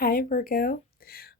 Hi, Virgo.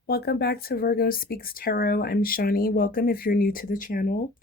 Welcome back to Virgo Speaks Tarot. I'm Shawnee. Welcome if you're new to the channel.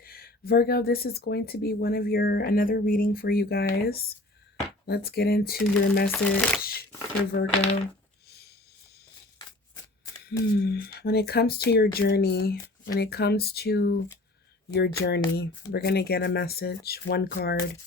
Virgo, this is going to be another reading for you guys. Let's get into your message for Virgo. When it comes to your journey, we're going to get a message. One card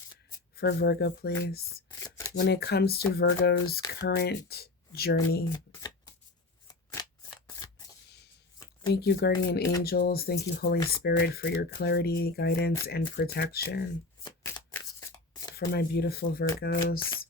for Virgo, please. When it comes to Virgo's current journey. Thank you, guardian angels. Thank you, Holy Spirit, for your clarity, guidance, and protection. For my beautiful Virgos.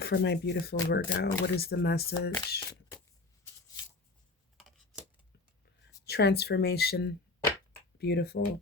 For my beautiful Virgo, what is the message? Transformation. Beautiful.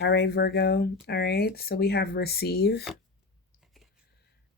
All right, Virgo. All right, so we have receive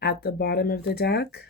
at the bottom of the deck.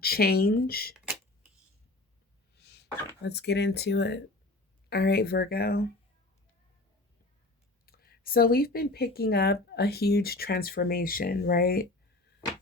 Change. Let's get into it. All right, Virgo. So we've been picking up a huge transformation, right?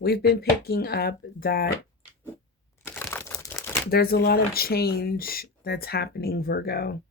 We've been picking up that there's a lot of change that's happening, Virgo.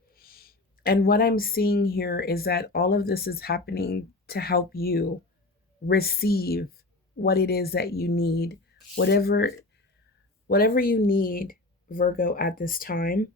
And what I'm seeing here is that all of this is happening to help you receive what it is that you need. Whatever you need, Virgo, at this time.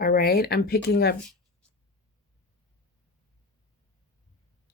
All right, I'm picking up,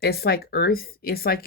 it's like earth, it's like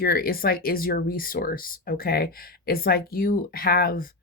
is your resource, okay? It's like you have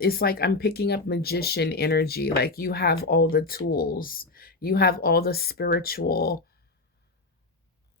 it's like I'm picking up magician energy, like you have all the tools, you have all the spiritual,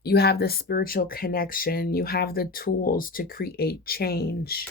you have the spiritual connection, you have the tools to create change.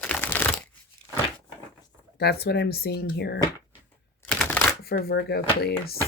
That's what I'm seeing here for Virgo, please.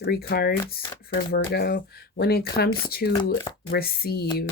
3 cards for Virgo. When it comes to receive,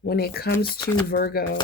when it comes to Virgo,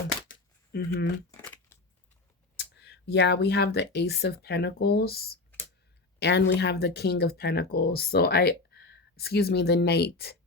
yeah, we have the Ace of Pentacles and we have the King of Pentacles. So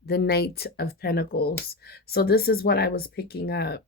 the Knight of Pentacles. So this is what I was picking up.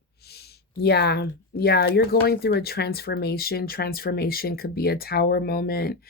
Yeah, you're going through a transformation. Transformation could be a tower moment.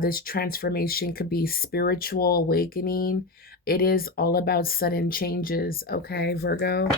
This transformation could be spiritual awakening. It is all about sudden changes, okay, Virgo?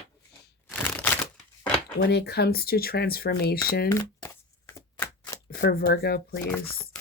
When it comes to transformation, for Virgo, please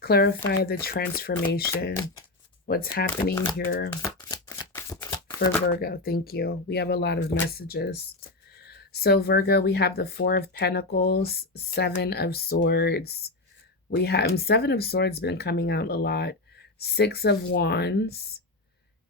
clarify the transformation. What's happening here for Virgo? Thank you. We have a lot of messages. So Virgo, we have the 4 of Pentacles, 7 of Swords. We have 7 of Swords been coming out a lot. 6 of Wands.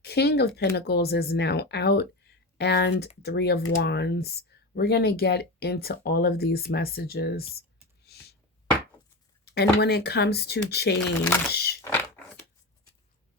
King of Pentacles is now out. And 3 of Wands. We're going to get into all of these messages. And when it comes to change,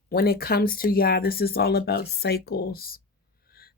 when it comes to, this is all about cycles.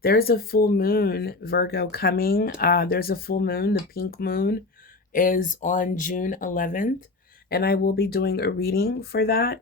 There's a full moon, Virgo, coming. There's a full moon. The pink moon is on June 11th. And I will be doing a reading for that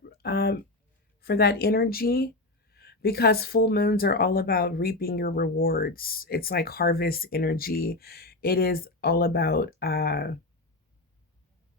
energy, because full moons are all about reaping your rewards. It's like harvest energy. It is all about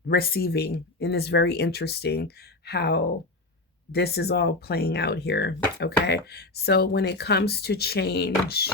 receiving. And it's very interesting how this is all playing out here, okay? So when it comes to change,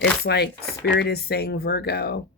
it's like Spirit is saying, Virgo,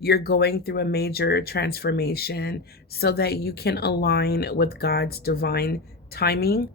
you're going through a major transformation so that you can align with God's divine timing,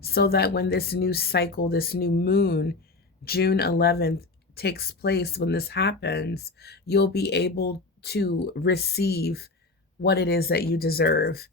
so that when this new cycle, this new moon, June 11th, takes place, when this happens, you'll be able to receive what it is that you deserve.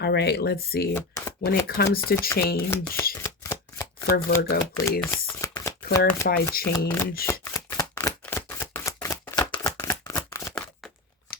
All right, let's see. When it comes to change for Virgo, please clarify change.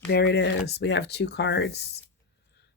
There it is. We have 2 cards.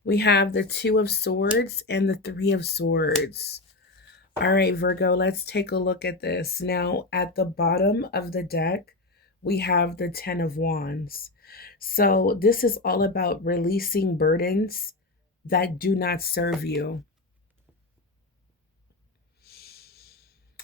We have the 2 of Swords and the 3 of Swords. All right, Virgo, let's take a look at this. Now, at the bottom of the deck, we have the 10 of Wands. So this is all about releasing burdens that do not serve you.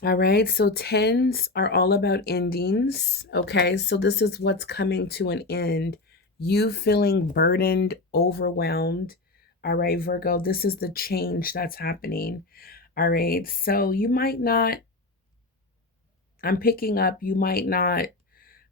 All right, so tens are all about endings. Okay, so this is what's coming to an end. You feeling burdened, overwhelmed. All right, Virgo, this is the change that's happening. All right, so you might not, I'm picking up, you might not,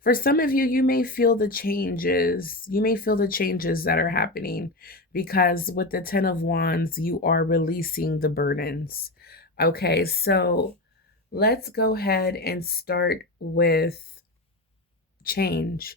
for some of you, you may feel the changes. You may feel the changes that are happening because with the Ten of Wands, you are releasing the burdens. Okay, so let's go ahead and start with change,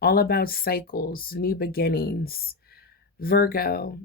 all about cycles, new beginnings. Virgo,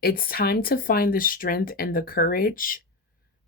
it's time to find the strength and the courage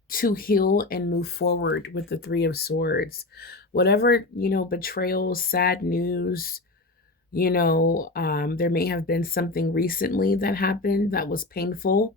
to heal and move forward with the Three of Swords. Whatever, betrayal, sad news, there may have been something recently that happened that was painful.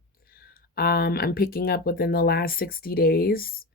I'm picking up within the last 60 days.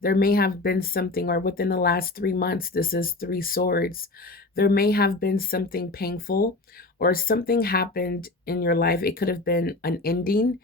There may have been something, or within the last 3 months, this is Three Swords. There may have been something painful or something happened in your life. It could have been an ending.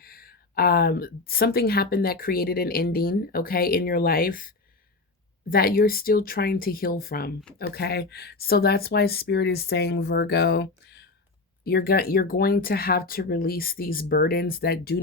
Something happened that created an ending, okay, in your life that you're still trying to heal from, okay? So that's why Spirit is saying, Virgo, you're going to have to release these burdens that do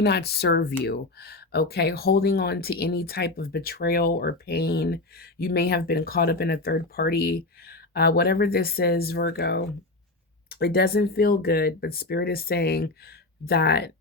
not serve you. Okay, holding on to any type of betrayal or pain. You may have been caught up in a third party. Whatever this is, Virgo, it doesn't feel good, but Spirit is saying that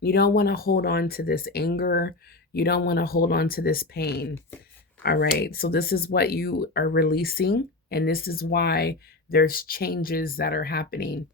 you don't want to hold on to this anger. You don't want to hold on to this pain. All right, so this is what you are releasing, and this is why there's changes that are happening.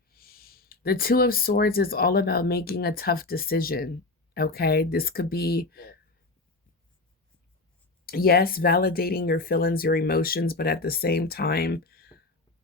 The Two of Swords is all about making a tough decision. Okay, this could be, yes, validating your feelings, your emotions, but at the same time,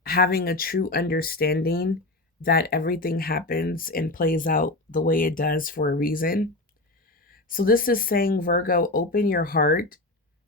having a true understanding that everything happens and plays out the way it does for a reason. So, this is saying, Virgo, open your heart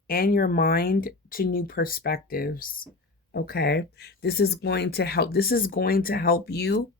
and your mind to new perspectives. Okay, this is going to help. This is going to help you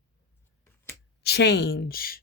change.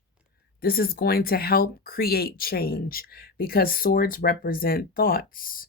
This is going to help create change because swords represent thoughts.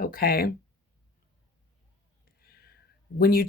Okay. When you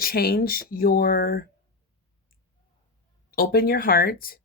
open your heart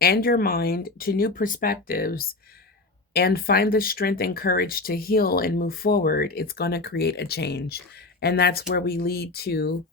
and your mind to new perspectives and find the strength and courage to heal and move forward, it's going to create a change. And that's where we lead to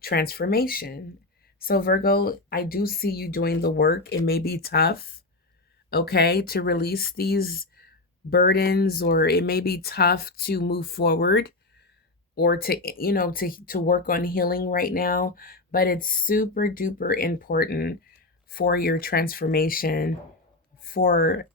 transformation. So, Virgo, I do see you doing the work. It may be tough, okay, to release these burdens, or it may be tough to move forward or to work on healing right now, but it's super duper important for your transformation, for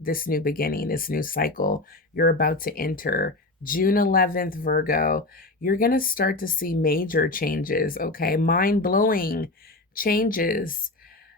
this new beginning, this new cycle you're about to enter. June 11th, Virgo, you're going to start to see major changes, okay? Mind-blowing changes.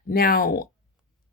Now,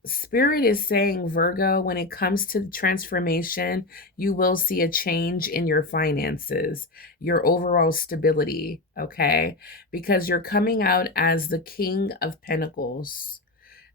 Spirit is saying, Virgo, when it comes to transformation, you will see a change in your finances, your overall stability, okay? Because you're coming out as the King of Pentacles.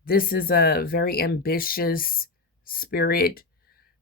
This is a very ambitious spirit.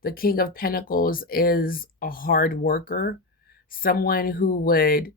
The King of Pentacles is a hard worker, someone who would,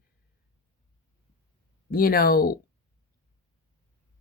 you know,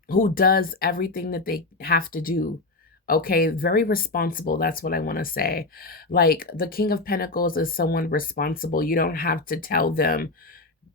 who does everything that they have to do. Okay, very responsible. That's what I want to say. Like the King of Pentacles is someone responsible. You don't have to tell them,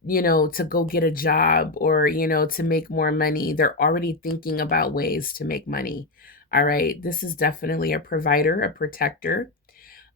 to go get a job or, to make more money. They're already thinking about ways to make money. All right, this is definitely a provider, a protector.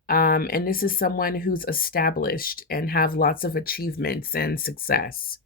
And this is someone who's established and have lots of achievements and success.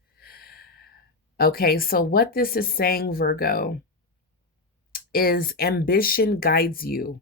Okay, so what this is saying, Virgo, is ambition guides you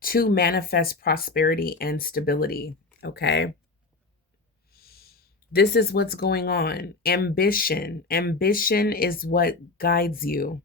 to manifest prosperity and stability. Okay. This is what's going on. Ambition. Ambition is what guides you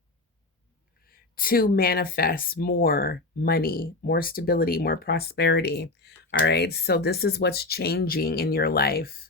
to manifest more money, more stability, more prosperity. All right. So this is what's changing in your life.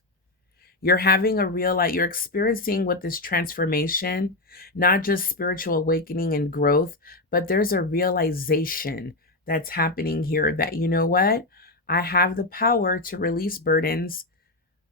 You're having a real, like, you're experiencing with this transformation, not just spiritual awakening and growth, but there's a realization that's happening here that, you know what? I have the power to release burdens,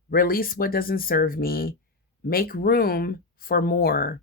release what doesn't serve me, make room for more.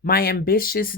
My ambitious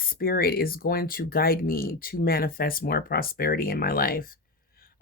spirit is going to guide me to manifest more prosperity in my life.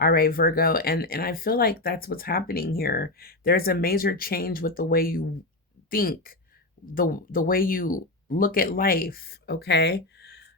All right, Virgo, and I feel like that's what's happening here. There's a major change with the way you think, the way you look at life, okay?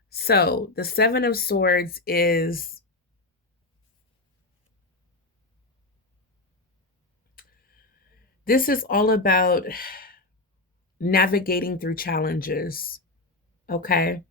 So, the 7 of Swords is, this is all about navigating through challenges, okay?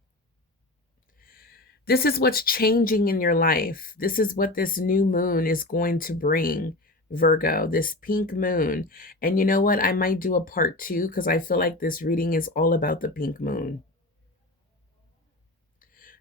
This is what's changing in your life. This is what this new moon is going to bring, Virgo, this pink moon. And you know what? I might do a part 2 because I feel like this reading is all about the pink moon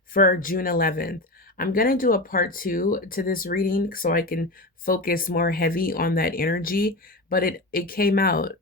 for June 11th. I'm going to do a part 2 to this reading so I can focus more heavy on that energy, but it came out.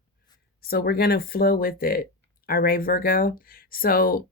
So we're going to flow with it. All right, Virgo. So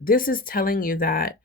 this is telling you that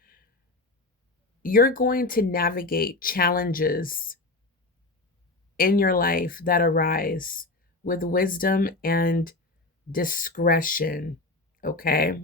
you're going to navigate challenges in your life that arise with wisdom and discretion. Okay.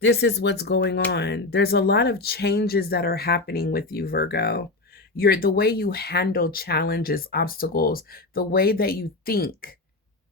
This is what's going on. There's a lot of changes that are happening with you, Virgo. The way you handle challenges, obstacles, the way that you think,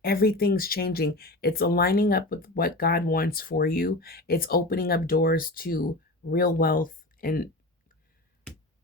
everything's changing. It's aligning up with what God wants for you. It's opening up doors to real wealth and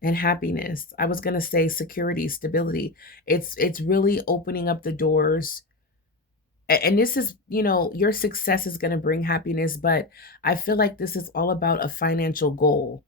happiness. I was going to say security, stability. It's really opening up the doors. And this is, your success is going to bring happiness, but I feel like this is all about a financial goal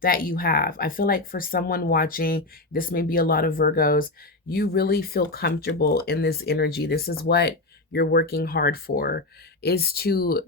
that you have. I feel like for someone watching, this may be a lot of Virgos, you really feel comfortable in this energy. This is what you're working hard for, is to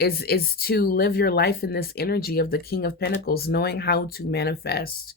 live your life in this energy of the King of Pentacles, knowing how to manifest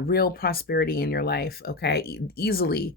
real prosperity in your life, okay? Easily.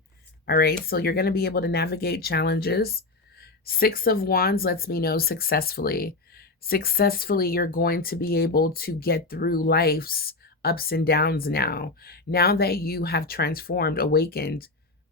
All right, so you're going to be able to navigate challenges. 6 of Wands lets me know successfully. Successfully, you're going to be able to get through life's ups and downs now. Now that you have transformed, awakened,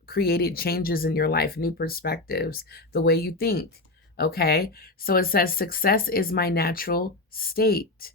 created changes in your life, new perspectives, the way you think. Okay, so it says success is my natural state.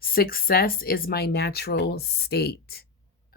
Success is my natural state.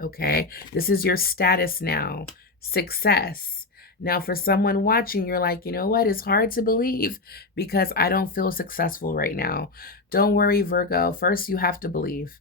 Okay, this is your status now. Success. Now, for someone watching, you're like, you know what? It's hard to believe because I don't feel successful right now. Don't worry, Virgo. First, you have to believe.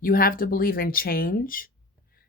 You have to believe in change.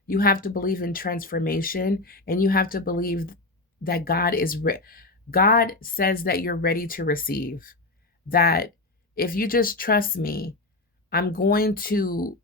You have to believe in transformation, and you have to believe that God says that you're ready to receive. That if you just trust me, I'm going to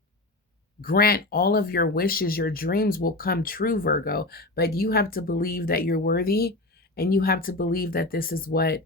grant all of your wishes. Your dreams will come true, Virgo. But you have to believe that you're worthy, and you have to believe that this is what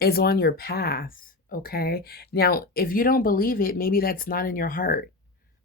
is on your path. Okay. Now, if you don't believe it, maybe that's not in your heart.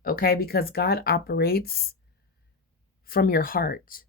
Okay. Because God operates from your heart.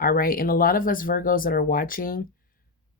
All right. And a lot of us Virgos that are watching,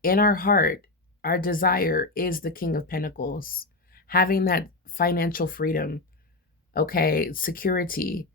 in our heart, our desire is the King of Pentacles, having that financial freedom, okay, security,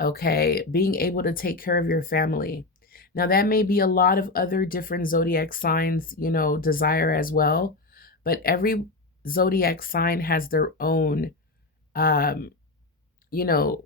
okay, being able to take care of your family. Now, that may be a lot of other different zodiac signs, desire as well, but every zodiac sign has their own, you know,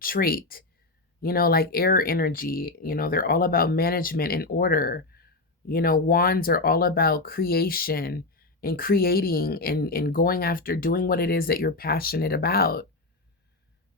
trait, like air energy, they're all about management and order. Wands are all about creation and creating and going after doing what it is that you're passionate about.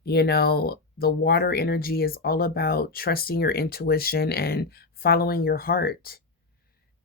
The water energy is all about trusting your intuition and following your heart.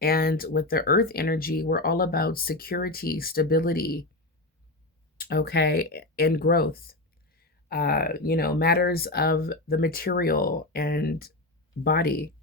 And with the earth energy, we're all about security, stability, and growth. Matters of the material and body.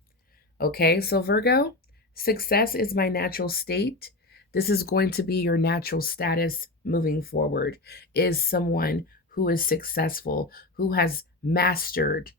Okay, so Virgo, success is my natural state. This is going to be your natural status moving forward, is someone who is successful, who has mastered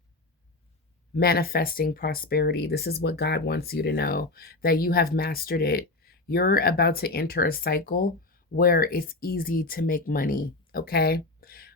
manifesting prosperity. This is what God wants you to know, that you have mastered it. You're about to enter a cycle where it's easy to make money, okay?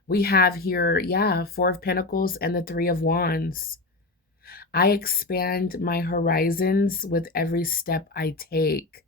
We have here, yeah, Four of Pentacles and the Three of Wands. I expand my horizons with every step I take.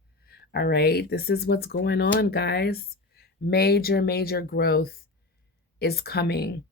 All right, this is what's going on, guys. Major growth is coming.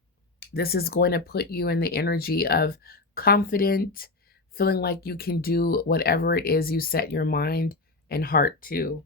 This is going to put you in the energy of confident, feeling like you can do whatever it is you set your mind and heart to.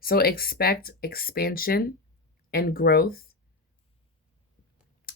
So expect expansion and growth,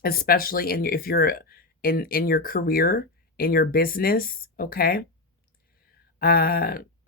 especially if you're in your career, in your business, okay?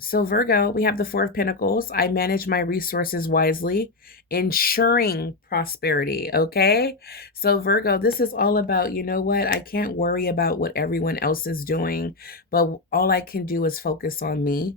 So Virgo, we have the Four of Pentacles. I manage my resources wisely, ensuring prosperity, okay? So Virgo, this is all about, you know what? I can't worry about what everyone else is doing, but all I can do is focus on me,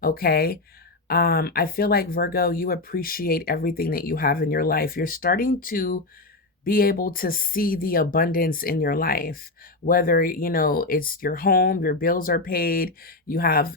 okay? I feel like Virgo, you appreciate everything that you have in your life. You're starting to be able to see the abundance in your life, whether, it's your home, your bills are paid, you have,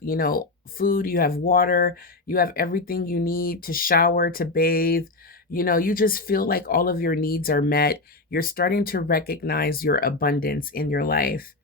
food, you have water, you have everything you need to shower, to bathe, you just feel like all of your needs are met. You're starting to recognize your abundance in your life.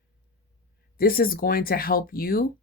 This is going to help you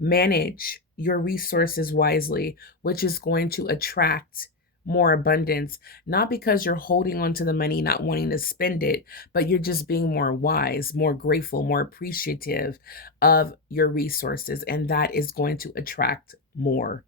manage your resources wisely, which is going to attract more abundance, not because you're holding on to the money, not wanting to spend it, but you're just being more wise, more grateful, more appreciative of your resources. And that is going to attract more.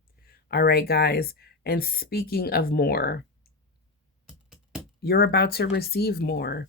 All right, guys. And speaking of more, you're about to receive more.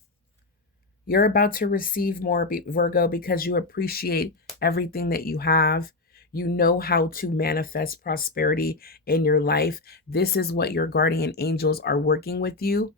You're about to receive more, Virgo, because you appreciate everything that you have. You know how to manifest prosperity in your life. This is what your guardian angels are working with you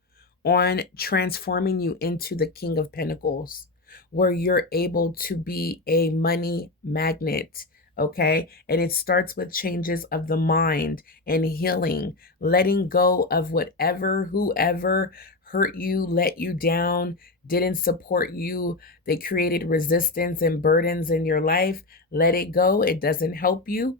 on, transforming you into the King of Pentacles, where you're able to be a money magnet. Okay. And it starts with changes of the mind and healing, letting go of whatever, whoever hurt you, let you down, didn't support you. They created resistance and burdens in your life. Let it go. It doesn't help you.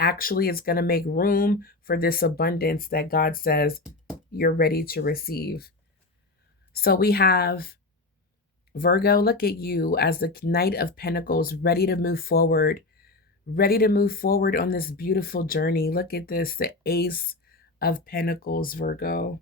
Actually, it's going to make room for this abundance that God says you're ready to receive. So we have Virgo, look at you as the Knight of Pentacles, ready to move forward, on this beautiful journey. Look at this, the Ace of Pentacles, Virgo.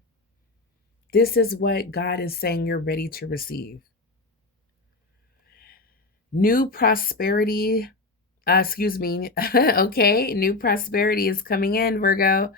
This is what God is saying you're ready to receive. New prosperity, okay, new prosperity is coming in, Virgo.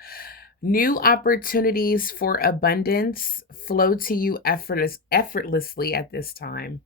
New opportunities for abundance flow to you effortlessly at this time.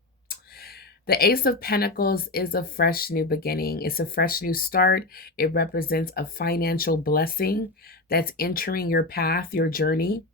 The Ace of Pentacles is a fresh new beginning. It's a fresh new start. It represents a financial blessing that's entering your path, your journey.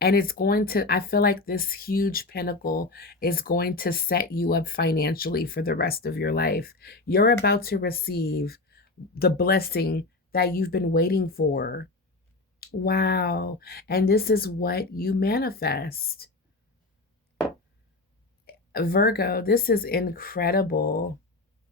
And it's going to, I feel like this huge pinnacle is going to set you up financially for the rest of your life. You're about to receive the blessing that you've been waiting for. Wow. And this is what you manifest. Virgo, this is incredible.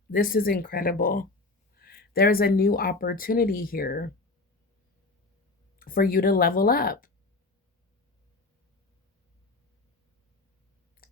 This is incredible. There's a new opportunity here for you to level up.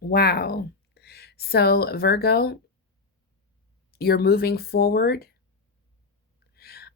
Wow. So, Virgo, you're moving forward.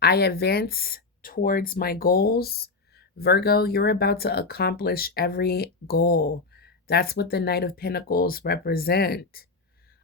I advance towards my goals. Virgo, you're about to accomplish every goal. That's what the Knight of Pentacles represent.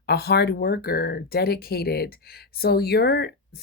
A hard worker, dedicated. So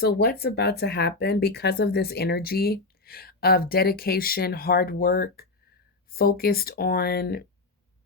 what's about to happen because of this energy of dedication, hard work, focused on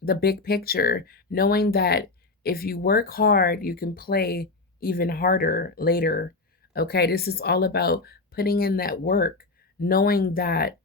the big picture, knowing that if you work hard, you can play even harder later. Okay, this is all about putting in that work, knowing that,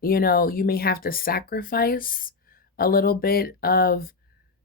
you may have to sacrifice a little bit of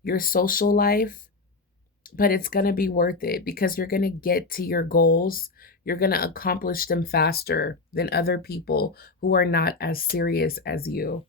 your social life, but it's going to be worth it because you're going to get to your goals. You're going to accomplish them faster than other people who are not as serious as you.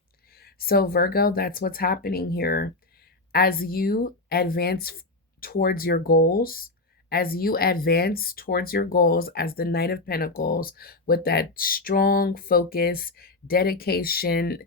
So Virgo, that's what's happening here. As you advance towards your goals, as you advance towards your goals as the Knight of Pentacles with that strong focus, dedication,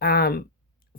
um,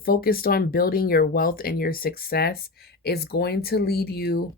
focused on building your wealth and your success, is going to lead you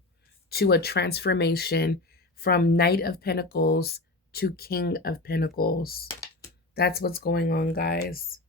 to a transformation from Knight of Pentacles to King of Pentacles. That's what's going on, guys.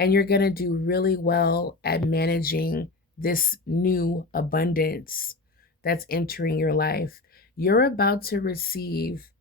And you're going to do really well at managing this new abundance that's entering your life. You're about to receive,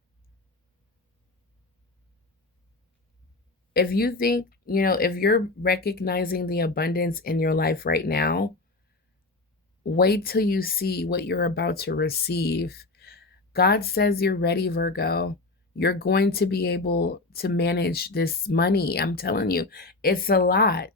if you think, if you're recognizing the abundance in your life right now, wait till you see what you're about to receive. God says you're ready, Virgo. You're going to be able to manage this money. I'm telling you, it's a lot.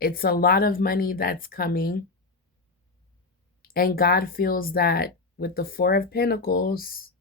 It's a lot of money that's coming. And God feels that with the Four of Pentacles,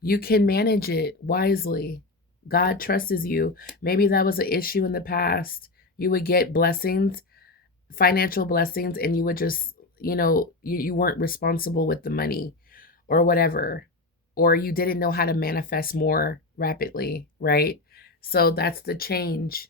you can manage it wisely. God trusts you. Maybe that was an issue in the past. You would get blessings, financial blessings, and you would just, you weren't responsible with the money or whatever. Or you didn't know how to manifest more rapidly, right? So that's the change.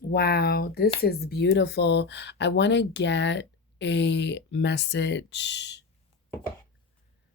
Wow, this is beautiful. I want to get a message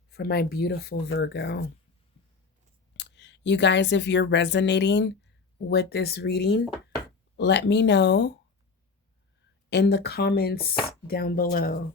for my beautiful Virgo. You guys, if you're resonating with this reading, let me know in the comments down below.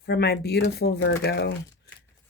For my beautiful Virgo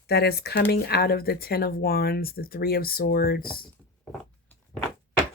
that is coming out of the Ten of Wands, the Three of Swords,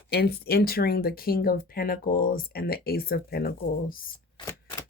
and entering the King of Pentacles and the Ace of Pentacles.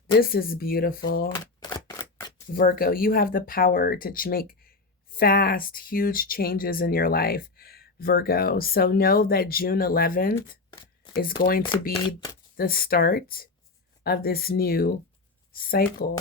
This is beautiful. Virgo, you have the power to make fast, huge changes in your life, Virgo. So know that June 11th is going to be the start of this new cycle.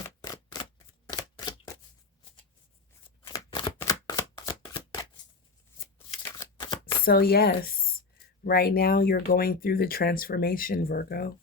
So yes, right now you're going through the transformation, Virgo.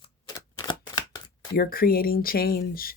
You're creating change.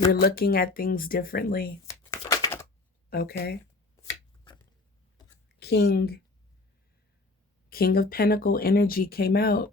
You're looking at things differently. Okay? King of Pentacle energy came out.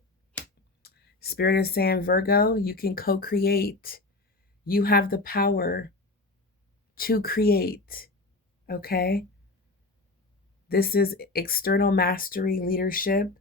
Spirit is saying, Virgo, you can co-create. You have the power to create. Okay? This is external mastery, leadership,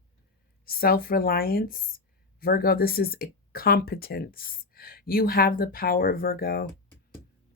self-reliance. Virgo, this is competence. You have the power, Virgo,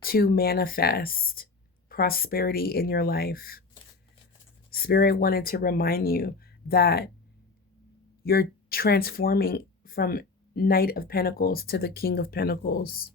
to manifest prosperity in your life. Spirit wanted to remind you that you're transforming from Knight of Pentacles to the King of Pentacles.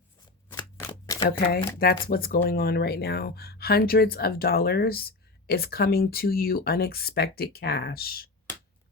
Okay, that's what's going on right now. Hundreds of dollars is coming to you, unexpected cash.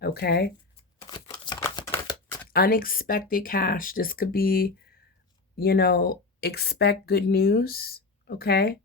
Okay, unexpected cash. This could be, expect good news. Okay,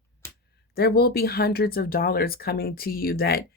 there will be hundreds of dollars coming to you that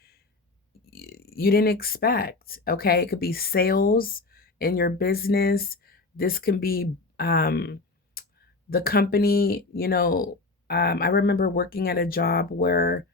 you didn't expect. Okay, it could be sales in your business. This can be the company. I remember working at a job where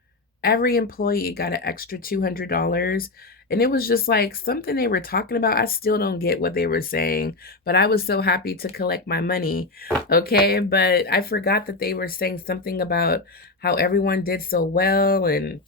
every employee got an extra $200, and it was just like something they were talking about. I still don't get what they were saying, but I was so happy to collect my money. Okay, but I forgot that they were saying something about how everyone did so well, and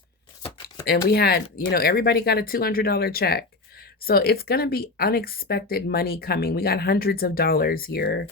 we had, everybody got a $200 check. So it's going to be unexpected money coming. We got hundreds of dollars here.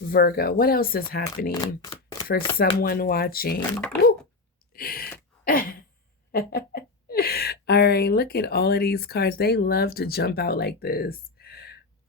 Virgo, what else is happening for someone watching? All right, look at all of these cards. They love to jump out like this.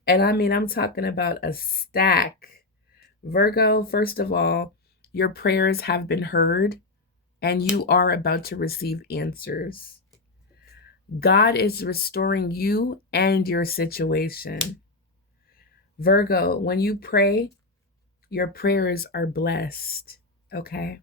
And I mean, I'm talking about a stack. Virgo, first of all, your prayers have been heard and you are about to receive answers. God is restoring you and your situation. Virgo, when you pray, your prayers are blessed. Okay?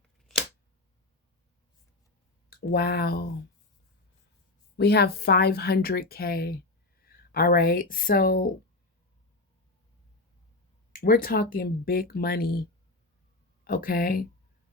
Wow. We have 500K. All right. So we're talking big money. Okay.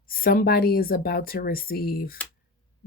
Somebody is about to receive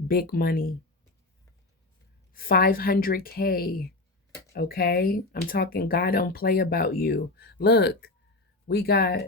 big money. 500K. Okay. I'm talking God don't play about you. Look, we got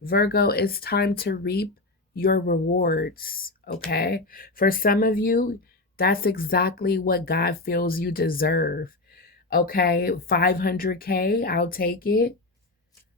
Virgo, it's time to reap your rewards. Okay. For some of you, that's exactly what God feels you deserve. Okay. 500K, I'll take it.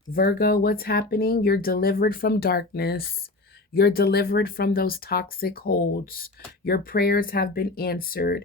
Virgo, what's happening? You're delivered from darkness. You're delivered from those toxic holds. Your prayers have been answered.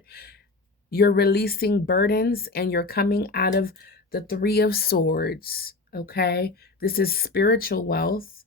You're releasing burdens and you're coming out of the Three of Swords. Okay? This is spiritual wealth.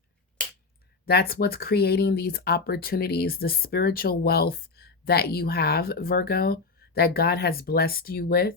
That's what's creating these opportunities, the spiritual wealth that you have, Virgo, that God has blessed you with.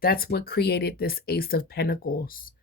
That's what created this Ace of Pentacles.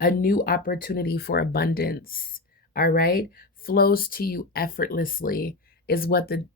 A new opportunity for abundance, all right, flows to you effortlessly, is what the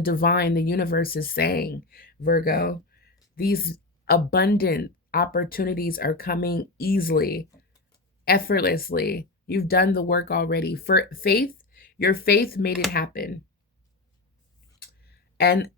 divine, the universe is saying, Virgo. These abundant opportunities are coming easily, effortlessly. You've done the work already. For faith, your faith made it happen. And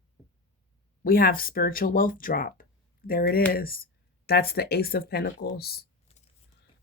we have spiritual wealth drop. There it is. That's the Ace of Pentacles.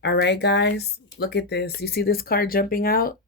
All right, guys, look at this. You see this card jumping out?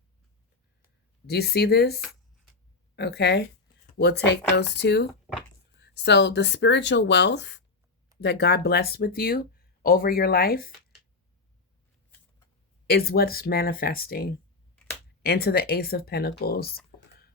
Do you see this? Okay. We'll take those two. So the spiritual wealth that God blessed with you over your life is what's manifesting into the Ace of Pentacles,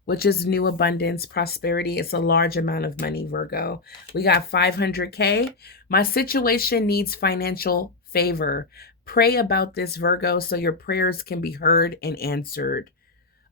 which is new abundance, prosperity. It's a large amount of money, Virgo. We got 500K. My situation needs financial favor. Pray about this, Virgo, so your prayers can be heard and answered.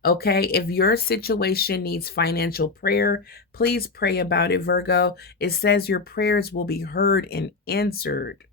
Okay, if your situation needs financial prayer, please pray about it, Virgo. It says your prayers will be heard and answered.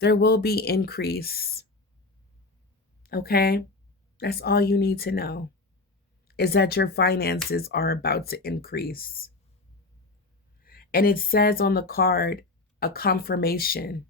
There will be increase. Okay, that's all you need to know, is that your finances are about to increase. And it says on the card, a confirmation.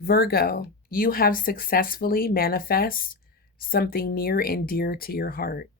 Virgo, you have successfully manifest something near and dear to your heart.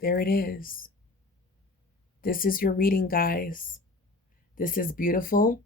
There it is. This is your reading, guys. This is beautiful.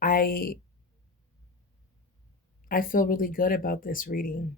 I feel really good about this reading.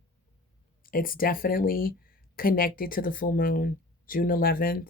It's definitely connected to the full moon, June 11th,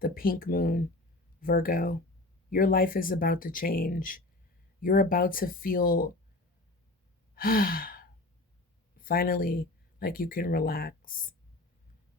the pink moon, Virgo. Your life is about to change. You're about to feel finally like you can relax.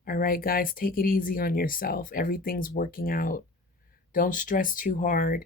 All right, guys, take it easy on yourself. Everything's working out. Don't stress too hard,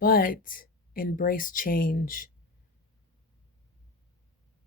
but embrace change.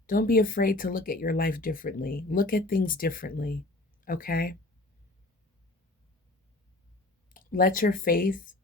Don't be afraid to look at your life differently. Look at things differently, okay? Let your faith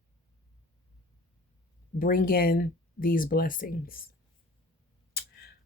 bring in these blessings.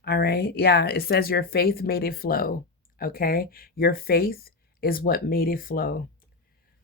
All right? Yeah, it says your faith made it flow, okay? Your faith is what made it flow.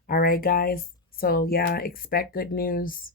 All right, guys? So, yeah, expect good news.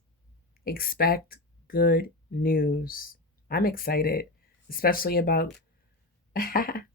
Expect good news. I'm excited, especially about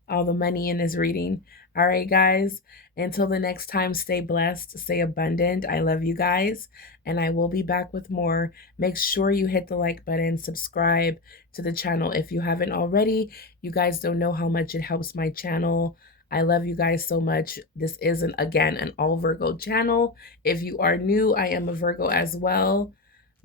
all the money in this reading. All right, guys. Until the next time, stay blessed, stay abundant. I love you guys, and I will be back with more. Make sure you hit the like button, subscribe to the channel if you haven't already. You guys don't know how much it helps my channel. I love you guys so much. This isn't, again, an all Virgo channel. If you are new, I am a Virgo as well,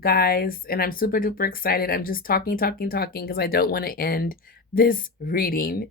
guys, and I'm super duper excited. I'm just talking because I don't want to end this reading.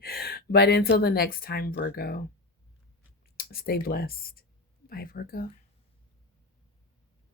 But until the next time, Virgo, stay blessed. Bye, Virgo.